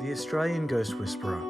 The Australian Ghost Whisperer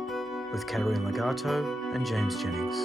with Caroline Legato and James Jennings.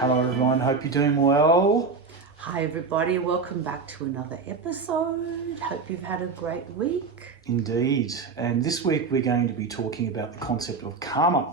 Hello everyone, hope you're doing well. Hi everybody, welcome back to another episode. Hope you've had a great week. Indeed, and this week we're going to be talking about the concept of karma.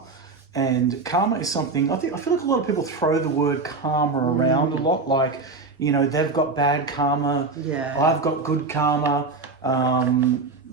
And karma is something, I feel like a lot of people throw the word karma around a lot, like, you know, they've got bad karma, I've got good karma,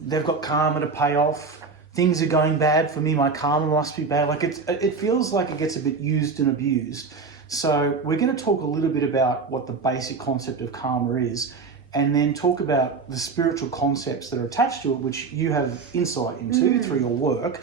they've got karma to pay off, things are going bad for me, my karma must be bad. Like it feels like it gets a bit used and abused. So we're going to talk a little bit about what the basic concept of karma is, and then talk about the spiritual concepts that are attached to it, which you have insight into through your work.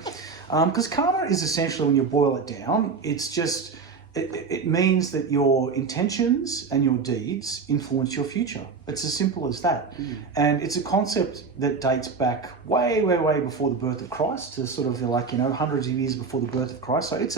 Because karma is essentially, when you boil it down, it's just, it means that your intentions and your deeds influence your future. It's as simple as that. And it's a concept that dates back way, way, way before the birth of Christ, to sort of like, you know, hundreds of years before the birth of Christ. So it's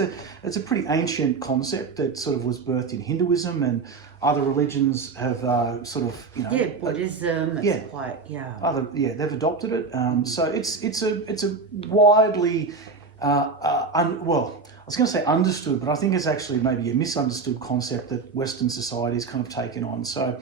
a pretty ancient concept that sort of was birthed in Hinduism, and other religions have sort of, you know... Yeah, Buddhism, it's quite, they've adopted it. So it's a widely... I was going to say understood, but I think it's actually maybe a misunderstood concept that Western society has kind of taken on. So,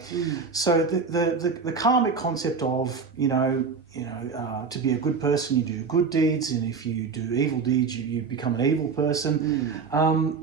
so the karmic concept of to be a good person, you do good deeds, and if you do evil deeds, you become an evil person.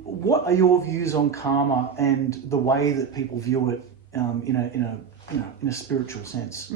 What are your views on karma and the way that people view it in a spiritual sense?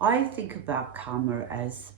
I think about karma as,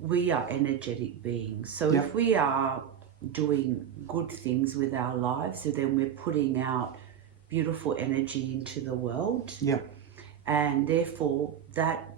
we are energetic beings. So if we are doing good things with our lives, so then we're putting out beautiful energy into the world. And therefore that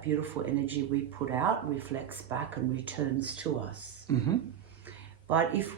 beautiful energy we put out reflects back and returns to us. But if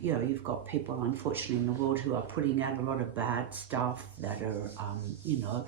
you've got people, unfortunately, in the world who are putting out a lot of bad stuff that are,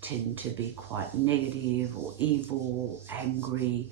tend to be quite negative or evil, angry,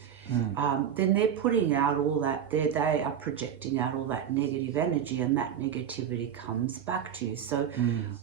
then they're putting out all that, they are projecting out all that negative energy, and that negativity comes back to you. So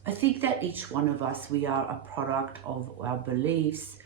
I think that each one of us, we are a product of our beliefs,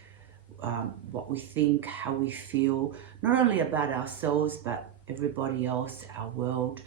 what we think, how we feel, not only about ourselves, but everybody else, our world.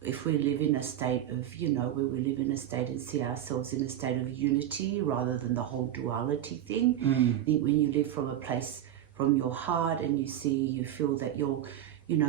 If we live in a state of, where we live in a state and see ourselves in a state of unity rather than the whole duality thing. I think when you live from a place from your heart and you feel that you're,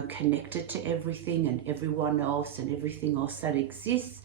connected to everything and everyone else and everything else that exists,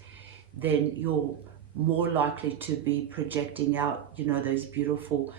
then you're more likely to be projecting out, those beautiful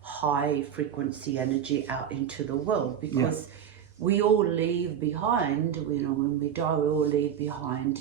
high frequency energy out into the world, because we all leave behind, when we die, we all leave behind,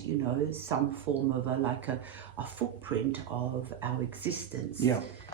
some form of a footprint of our existence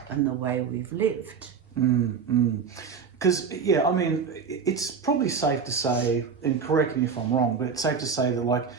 and the way we've lived. Because, I mean, it's probably safe to say, and correct me if I'm wrong, but it's safe to say that,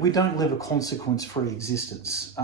we don't live a consequence-free existence.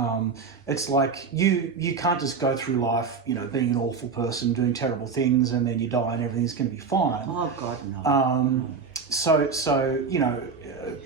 It's like you can't just go through life, being an awful person, doing terrible things, and then you die and everything's going to be fine. Oh, God, no. So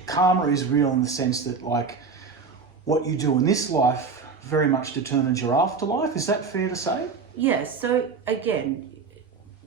karma is real in the sense that, what you do in this life very much determines your afterlife. Is that fair to say? Yes. So again,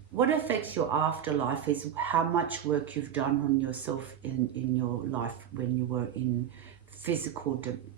what affects your afterlife is how much work you've done on yourself in your life when you were in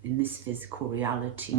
this physical reality.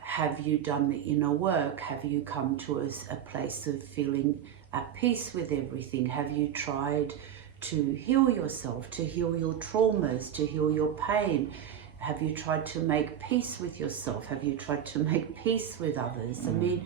Have you done the inner work? Have you come to a place of feeling at peace with everything? Have you tried to heal yourself, to heal your traumas, to heal your pain? Have you tried to make peace with yourself? Have you tried to make peace with others? I mean,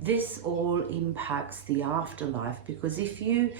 this all impacts the afterlife, because if you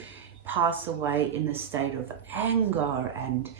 pass away in a state of anger and,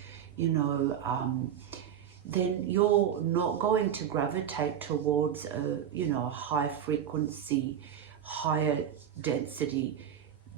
then you're not going to gravitate towards a high frequency, higher density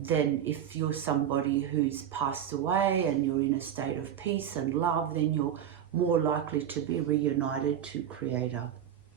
than if you're somebody who's passed away and you're in a state of peace and love. Then you're more likely to be reunited to Creator.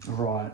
Right.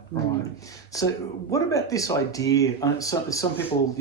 So what about this idea? Some people,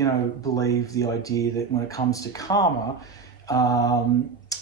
believe the idea that when it comes to karma,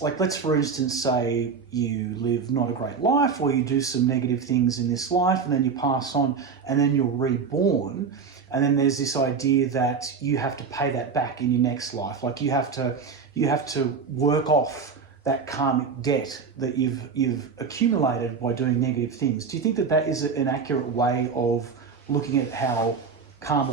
like, let's for instance say you live not a great life, or you do some negative things in this life, and then you pass on, and then you're reborn, and then there's this idea that you have to pay that back in your next life. Like you have to work off that karmic debt that you've accumulated by doing negative things. Do you think that that is an accurate way of looking at how karma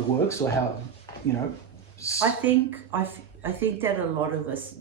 works, or how, you know? I think that a lot of us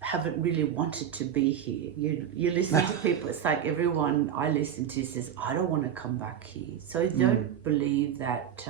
haven't really wanted to be here. You listen to people, it's like everyone I listen to says, I don't want to come back here. So I don't believe that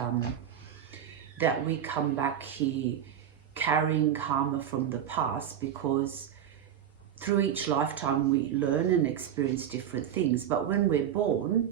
that we come back here carrying karma from the past, because through each lifetime we learn and experience different things. But when we're born,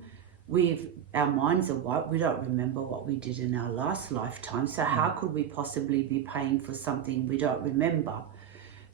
our minds are wiped. We don't remember what we did in our last lifetime. So how could we possibly be paying for something we don't remember?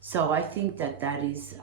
So I think that is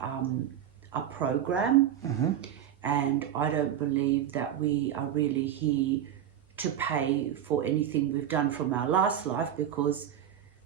a program, and I don't believe that we are really here to pay for anything we've done from our last life, because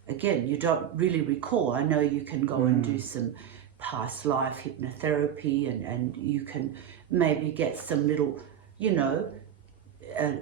again, you don't really recall. I know you can go and do some past life hypnotherapy, and you can maybe get some little, you know,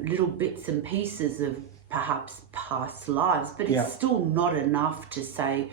little bits and pieces of perhaps past lives, but it's still not enough to say,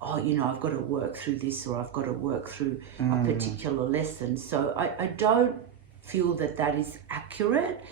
oh, you know, I've got to work through this, or I've got to work through a particular lesson. So I don't feel that is accurate.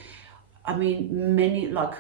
I mean, I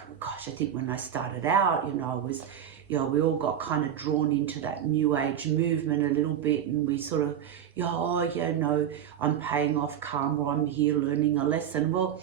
think when I started out, you know, I was, you know, we all got kind of drawn into that new age movement a little bit, and we sort of, no, I'm paying off karma, I'm here learning a lesson. Well,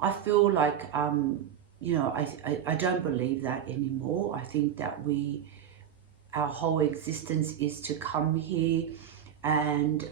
I feel like, you know, I don't believe that anymore. I think that our whole existence is to come here and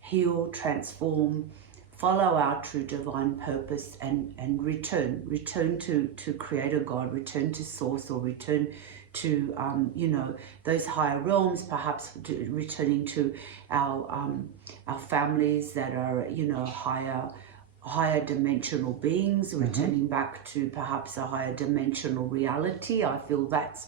heal, transform, follow our true divine purpose, and return to Creator God, return to Source, or return to you know, those higher realms, perhaps returning to our families that are, you know, higher dimensional beings, returning back to perhaps a higher dimensional reality. I feel that's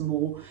more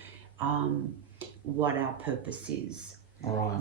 what our purpose is,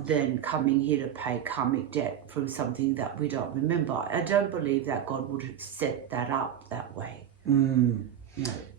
than coming here to pay karmic debt from something that we don't remember. I don't believe that God would have set that up that way. No.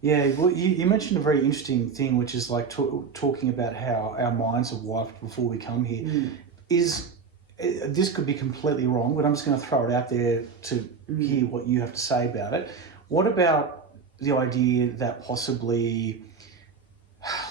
Yeah, well, you mentioned a very interesting thing, which is like talking about how our minds are wiped before we come here. This could be completely wrong, but I'm just going to throw it out there to hear what you have to say about it. What about the idea that possibly,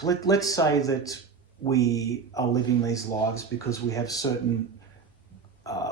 let's say that we are living these lives because we have certain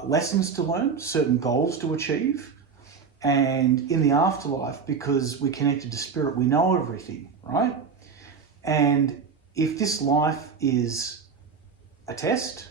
lessons to learn, certain goals to achieve, and in the afterlife, because we're connected to spirit, we know everything, right? And if this life is a test,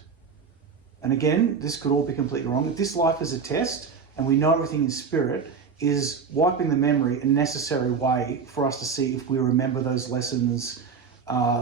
and again, this could all be completely wrong, if this life is a test and we know everything in spirit, is wiping the memory a necessary way for us to see if we remember those lessons,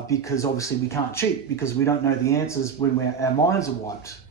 because obviously we can't cheat because we don't know the answers when our minds are wiped.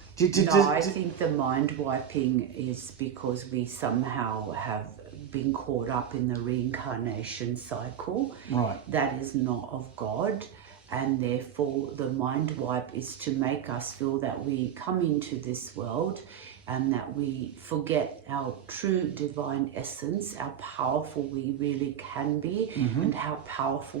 I think the mind wiping is because we somehow have been caught up in the reincarnation cycle. Right. That is not of God, and therefore the mind wipe is to make us feel that we come into this world and that we forget our true divine essence, how powerful we really can be, and how powerful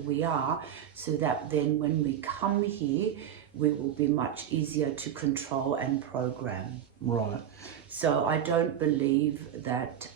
we are, so that then when we come here, we will be much easier to control and program. Right. So I don't believe that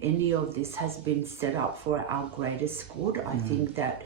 any of this has been set up for our greatest good. I think that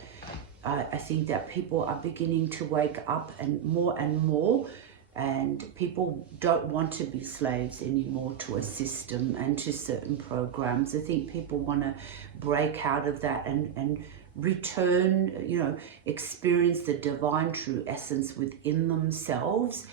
people are beginning to wake up and more, and people don't want to be slaves anymore to a system and to certain programs. I think people want to break out of that and return, you know, experience the divine true essence within themselves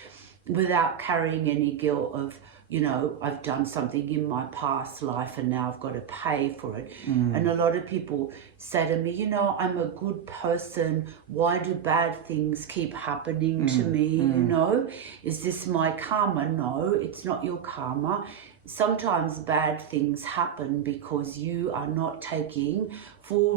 without carrying any guilt of, you know, I've done something in my past life and now I've got to pay for it. And a lot of people say to me, you know, I'm a good person. Why do bad things keep happening to me? You know, is this my karma? No, it's not your karma. sometimes bad things happen because you are not taking full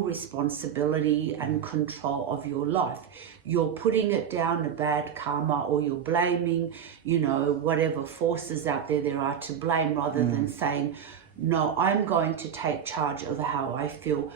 responsibility and control of your life. You're putting it down to bad karma, or you're blaming, whatever forces out there are to blame, rather than saying, no, I'm going to take charge of how I feel.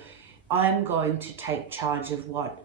I'm going to take charge of what,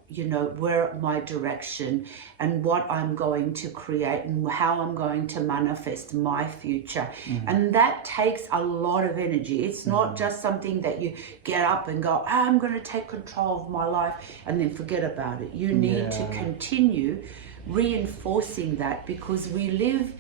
where my direction and what I'm going to create and how I'm going to manifest my future. And that takes a lot of energy. It's not just something that you get up and go, I'm going to take control of my life and then forget about it. You need to continue reinforcing that, because we live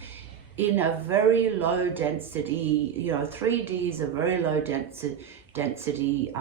in a very low density, 3D is a very low density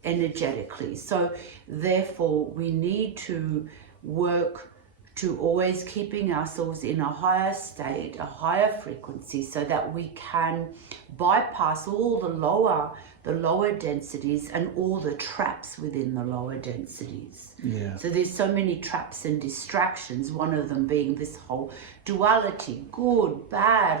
energetically. So therefore we need to work to always keeping ourselves in a higher state, a higher frequency, so that we can bypass all the lower densities and all the traps within the lower densities. So there's so many traps and distractions, one of them being this whole duality, good, bad,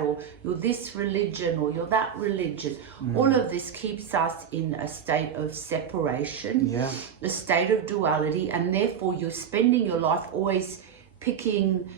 or you're this religion or you're that religion. All of this keeps us in a state of separation, a state of duality, and therefore you're spending your life always picking,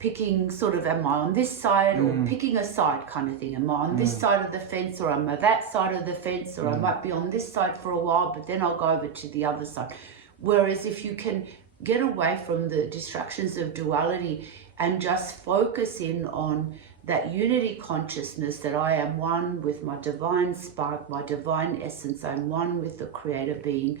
picking sort of, am I on this side, or picking a side kind of thing. Am I on this side of the fence, or am I that side of the fence, or I might be on this side for a while, but then I'll go over to the other side. Whereas if you can get away from the distractions of duality and just focus in on that unity consciousness, that I am one with my divine spark, my divine essence, I'm one with the creator being,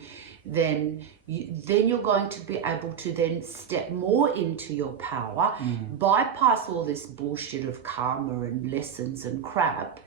then you're going to be able to then step more into your power, bypass all this bullshit of karma and lessons and crap,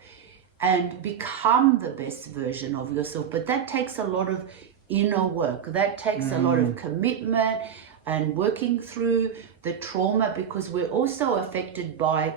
and become the best version of yourself. But that takes a lot of inner work. That takes a lot of commitment and working through the trauma, because we're also affected by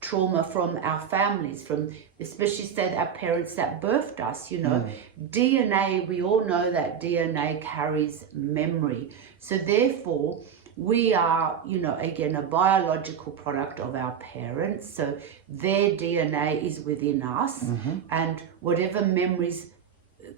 trauma from our families, from especially say our parents that birthed us. DNA, we all know that DNA carries memory. So therefore we are, again, a biological product of our parents. So their DNA is within us, and whatever memories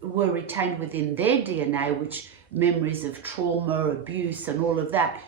were retained within their DNA, which memories of trauma, abuse and all of that,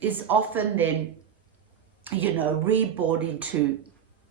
is often then reborn into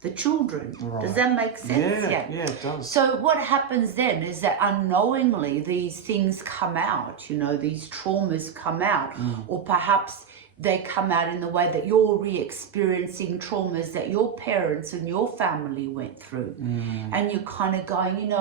the children. Does that make sense? Yeah, it does. So what happens then is that unknowingly these things come out, these traumas come out, or perhaps they come out in the way that you're re-experiencing traumas that your parents and your family went through. And you're kind of going,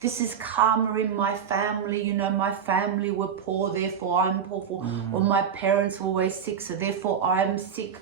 this is karma in my family, my family were poor, therefore I'm poor, or my parents were always sick, so therefore I'm sick.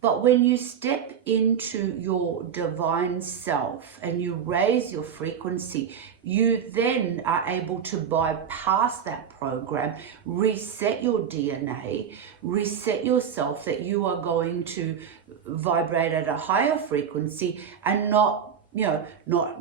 But when you step into your divine self and you raise your frequency, you then are able to bypass that program, reset your DNA, reset yourself that you are going to vibrate at a higher frequency and not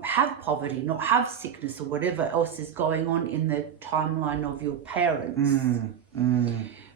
have poverty, not have sickness or whatever else is going on in the timeline of your parents.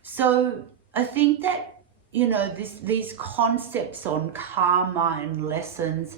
So I think that these concepts on karma and lessons,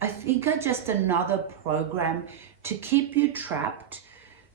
I think are just another program to keep you trapped,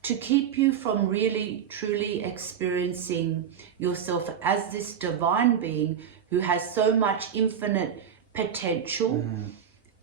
to keep you from really truly experiencing yourself as this divine being who has so much infinite potential,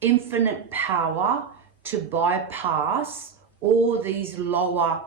infinite power to bypass all these lower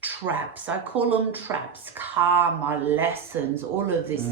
traps. I call them traps, karma, lessons, all of this.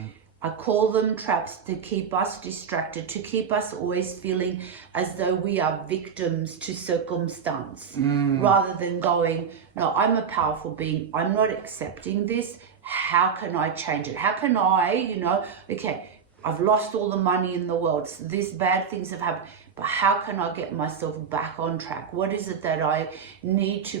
I call them traps to keep us distracted, to keep us always feeling as though we are victims to circumstance, rather than going, no, I'm a powerful being, I'm not accepting this, how can I change it? How can I, okay, I've lost all the money in the world, so these bad things have happened, but how can I get myself back on track? What is it that I need to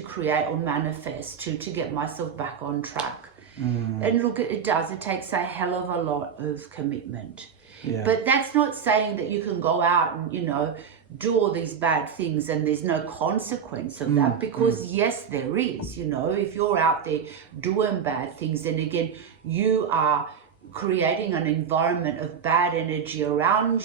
create or manifest to get myself back on track? And look, it takes a hell of a lot of commitment. But that's not saying that you can go out and, do all these bad things and there's no consequence of that, because yes, there is. If you're out there doing bad things, then again, you are creating an environment of bad energy around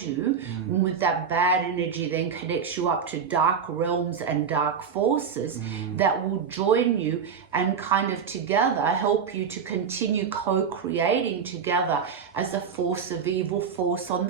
you. And with that bad energy then connects you up to dark realms and dark forces that will join you and kind of together help you to continue co-creating together as a force of evil, on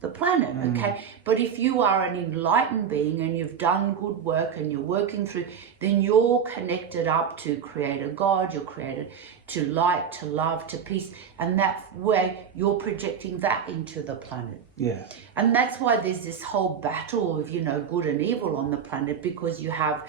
the planet. Okay, but if you are an enlightened being and you've done good work and you're working through, then you're connected up to Creator God, you're created to light, to love, to peace, and that way you're projecting that into the planet. Yeah. And that's why there's this whole battle of, good and evil on the planet, because you have,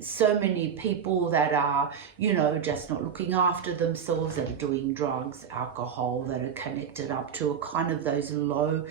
so many people that are, just not looking after themselves, that are doing drugs, alcohol, that are connected up to a kind of those lower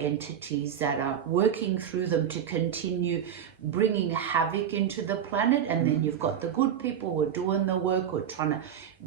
entities that are working through them to continue bringing havoc into the planet. And then you've got the good people who are doing the work, who are trying to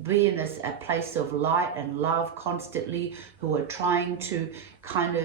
be in a place of light and love constantly, who are trying to kind of,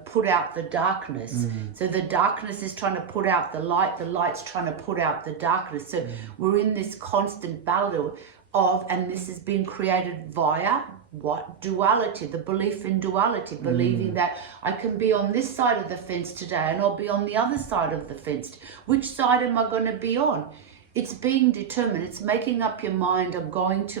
put out the darkness. So the darkness is trying to put out the light's trying to put out the darkness. So we're in this constant battle and this has been created via what? Duality, the belief in duality, believing that I can be on this side of the fence today and I'll be on the other side of the fence. Which side am I going to be on? It's being determined. It's making up your mind. I'm going to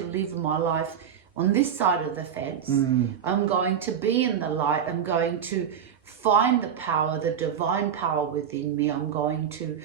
live my life on this side of the fence. I'm going to be in the light. I'm going to find the power, the divine power within me. I'm going to,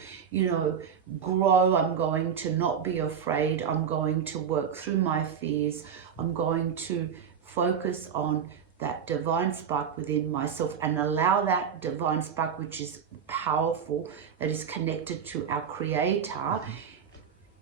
grow. I'm going to not be afraid. I'm going to work through my fears. I'm going to focus on that divine spark within myself and allow that divine spark, which is powerful, that is connected to our Creator,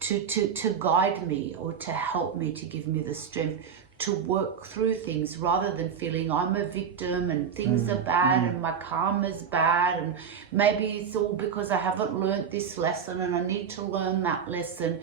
to guide me or to help me, to give me the strength to work through things, rather than feeling I'm a victim and things are bad and my karma's bad and maybe it's all because I haven't learned this lesson and I need to learn that lesson.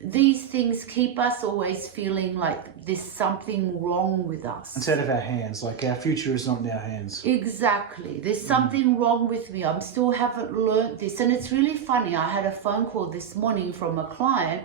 These things keep us always feeling like there's something wrong with us. It's out of our hands, like our future is not in our hands. Exactly. There's something wrong with me. I still haven't learned this. And it's really funny. I had a phone call this morning from a client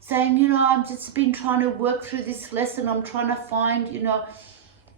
saying, I've just been trying to work through this lesson. I'm trying to find,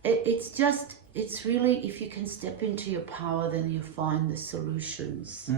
it's really, if you can step into your power, then you find the solutions.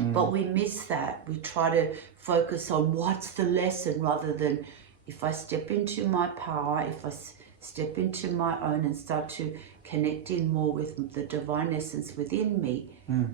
But we miss that. We try to focus on what's the lesson rather than, if I step into my power, if I step into my own and start to connect in more with the divine essence within me,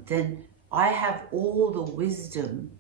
then I have all the wisdom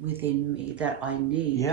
within me that I need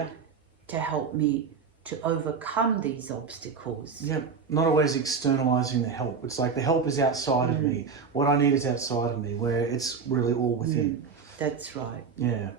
to help me to overcome these obstacles. Not always externalizing the help. It's like the help is outside of me. What I need is outside of me, where it's really all within. That's right. Yeah.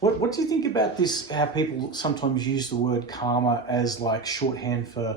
What do you think about this, how people sometimes use the word karma as like shorthand for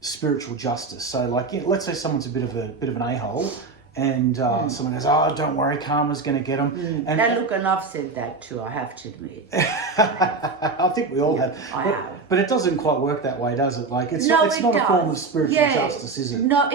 spiritual justice? So like, let's say someone's a bit of an a-hole, and someone goes, oh, don't worry, karma's going to get them. And look, and I've said that too, I have to admit. I think we all have. I have. But it doesn't quite work that way, does it? Like, it's not a form of spiritual justice, is it? No,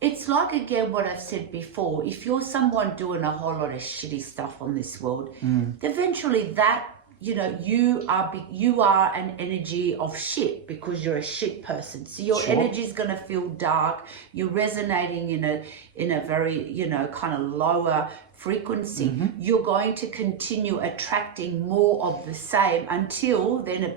it's like, again, what I've said before. If you're someone doing a whole lot of shitty stuff on this world, eventually that, you are an energy of shit because you're a shit person. So your energy is going to feel dark. You're resonating in a very, kind of lower frequency. You're going to continue attracting more of the same until then it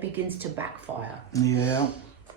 begins to backfire. Yeah.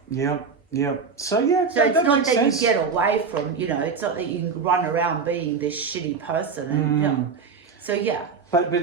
So so it's that not makes that sense. you get away from, it's not that you can run around being this shitty person. And, So But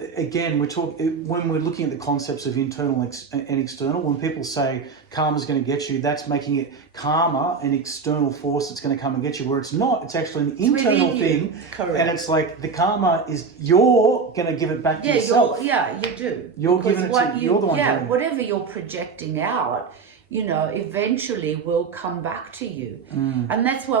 again, we're talking when we're looking at the concepts of internal and external. When people say karma's going to get you, that's making it karma, an external force that's going to come and get you. Where it's not, it's actually an internal thing. Correct. And it's like the karma is you're going to give it back to yourself. You do. You're giving it to you're the one doing it. Whatever you're projecting out, eventually will come back to you. And that's why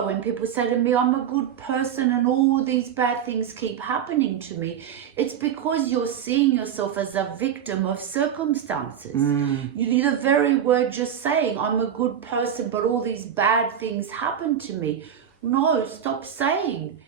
when people say to me, I'm a good person and all these bad things keep happening to me, it's because you're seeing yourself as a victim of circumstances. The very word you're saying, I'm a good person, but all these bad things happen to me. No, stop saying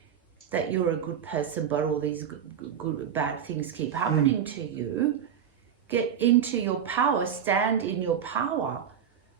that you're a good person, but all these bad things keep happening to you. get into your power, stand in your power,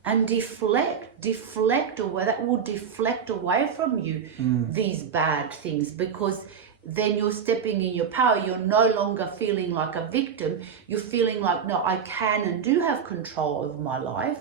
and deflect away. That will deflect away from you these bad things, because then you're stepping in your power. You're no longer feeling like a victim. You're feeling like, no, I can and do have control over my life.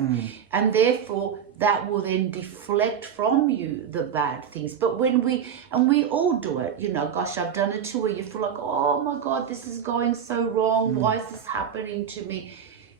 And therefore that will then deflect from you the bad things. But when we all do it, you know, gosh, I've done it too, where you feel like, oh my God, this is going so wrong. Why is this happening to me?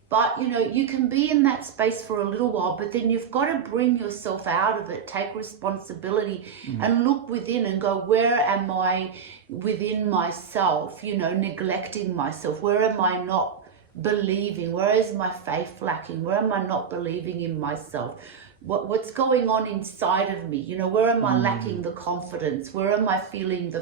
But, you know, you can be in that space for a little while, but then you've got to bring yourself out of it, take responsibility and look within and go, where am I within myself, you know, neglecting myself? Where am I not believing? Where is my faith lacking? Where am I not believing in myself? What's going on inside of me? You know, where am I lacking the confidence? Where am I feeling the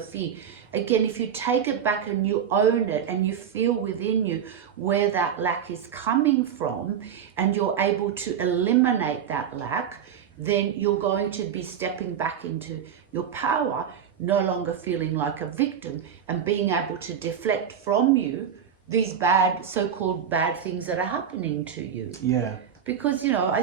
fear? Again, if you take it back and you own it and you feel within you where that lack is coming from, and you're able to eliminate that lack, then you're going to be stepping back into your power, no longer feeling like a victim, and being able to deflect from you these bad, so-called bad things that are happening to you. Yeah. Because, you know, I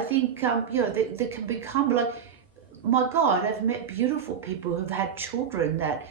think, you know, they can become like, my God, I've met beautiful people who've had children that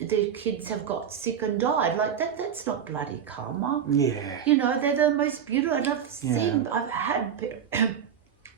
their kids have got sick and died. Like that's not bloody karma. Yeah. You know, they're the most beautiful. And I've had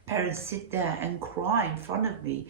parents sit there and cry in front of me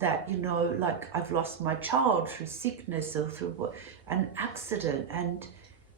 that, you know, like, I've lost my child through sickness or through an accident. And,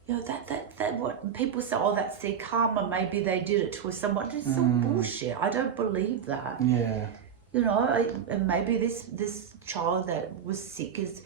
you know, that what people say, oh, that's their karma, maybe they did it to someone. It's all bullshit. I don't believe that. Yeah. You know, and maybe this child that was sick is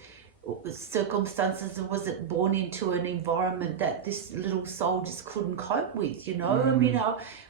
circumstances, was it born into an environment that this little soul just couldn't cope with, you know? I mean,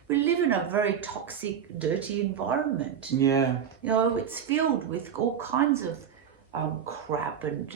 we live in a very toxic, dirty environment. Yeah. You know, it's filled with all kinds of crap, and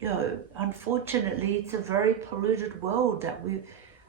you know, unfortunately, it's a very polluted world that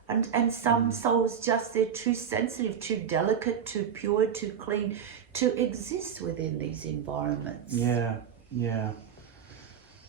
and some souls just, they're too sensitive, too delicate, too pure, too clean to exist within these environments. Yeah. Yeah.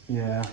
Yeah.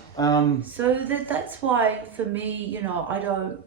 So that's why, for me, you know, I don't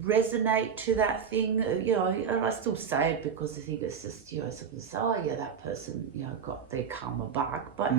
resonate to that thing, you know, and I still say it because I think it's just, you know, something to say, oh yeah, that person, you know, got their karma back. But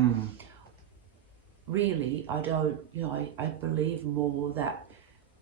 really, I don't, you know, I believe more that,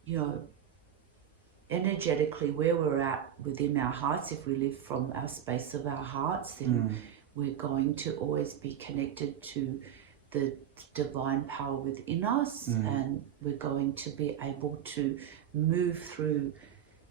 you know, energetically, where we're at within our hearts, if we live from our space of our hearts, then we're going to always be connected to the divine power within us, and we're going to be able to move through,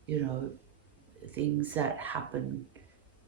you know, things that happen,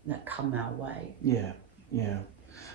that come our way. Yeah, yeah.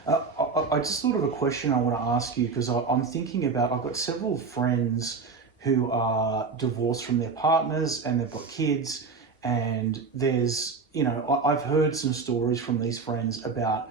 I just thought of a question I want to ask you, because I'm thinking about, I've got several friends who are divorced from their partners and they've got kids, and there's, you know, I've heard some stories from these friends about,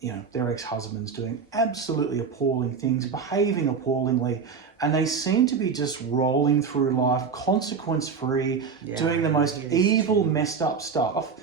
you know, their ex-husbands doing absolutely appalling things, behaving appallingly, and they seem to be just rolling through life consequence-free, doing the most evil, messed up stuff.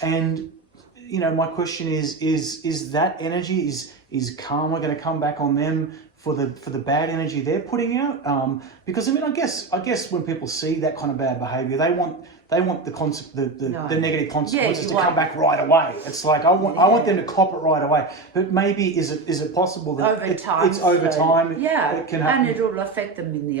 And, you know, my question is that energy, is karma going to come back on them for the bad energy they're putting out? Because I mean, I guess when people see that kind of bad behavior, they want the negative consequences to come back right away. It's like I want them to cop it right away. But maybe is it possible that it's over time? Yeah, it can happen. And it will affect them in the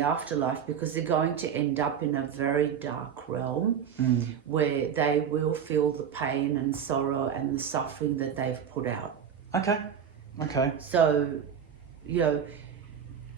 afterlife, because they're going to end up in a very dark realm where they will feel the pain and sorrow and the suffering that they've put out. Okay. So, you know,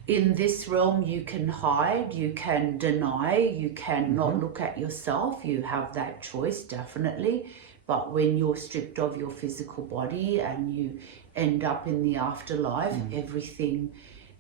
in this realm, you can hide, you can deny, you can not look at yourself. You have that choice, definitely. But when you're stripped of your physical body and you end up in the afterlife, everything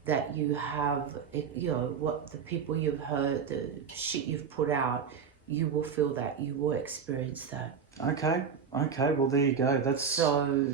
that you have, you know, what the people you've hurt, the shit you've put out, you will feel that, you will experience that. Okay. Well, there you go. That's so.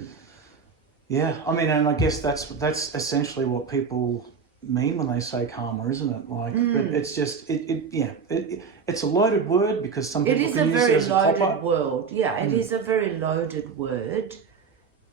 Yeah, I mean, and I guess that's essentially what people mean when they say karma, isn't it? Like, but it's just it's a loaded word, because some people can use it as a cop-out. It is a very loaded word. Yeah, it is a very loaded word,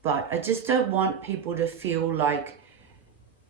but I just don't want people to feel like,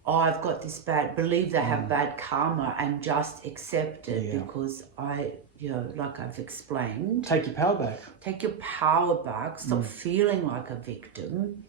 I've got this believe they have bad karma, and just accept it because like I've explained. Take your power back. Take your power back. Stop feeling like a victim,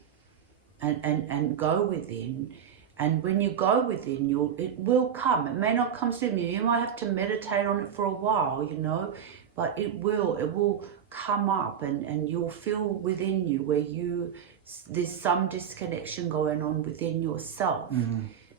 and go within. And when you go within, it will come. It may not come soon. You might have to meditate on it for a while, but it will come up, and you'll feel within you where there's some disconnection going on within yourself.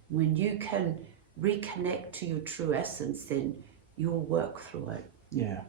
When you can reconnect to your true essence, then you'll work through it. Yeah.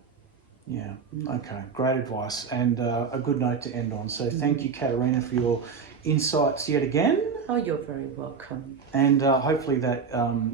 Okay, great advice, and a good note to end on. So thank you, Katerina, for your insights yet again. Oh, you're very welcome. And hopefully that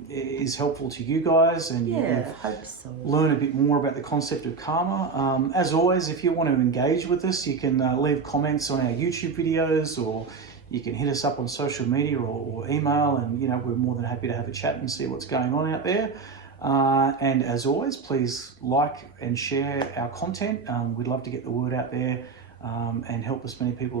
is helpful to you guys, and I hope so. Learn a bit more about the concept of karma. As always, if you want to engage with us, you can leave comments on our YouTube videos, or you can hit us up on social media or email, and we're more than happy to have a chat and see what's going on out there. And as always, please like and share our content. We'd love to get the word out there and help as many people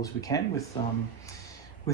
as we can with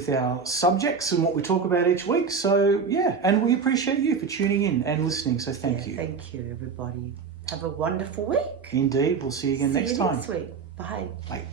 our subjects and what we talk about each week. So and we appreciate you for tuning in and listening. So thank you. Thank you, everybody. Have a wonderful week. Indeed. We'll see you again next time. Next week. Bye. Bye.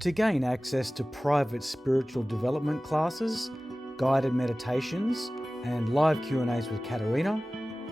To gain access to private spiritual development classes, guided meditations, and live Q&As with Katerina,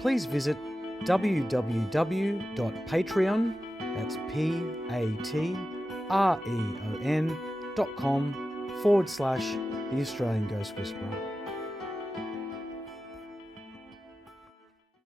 please visit www.patreon, that's patreon.com/The Australian Ghost Whisperer.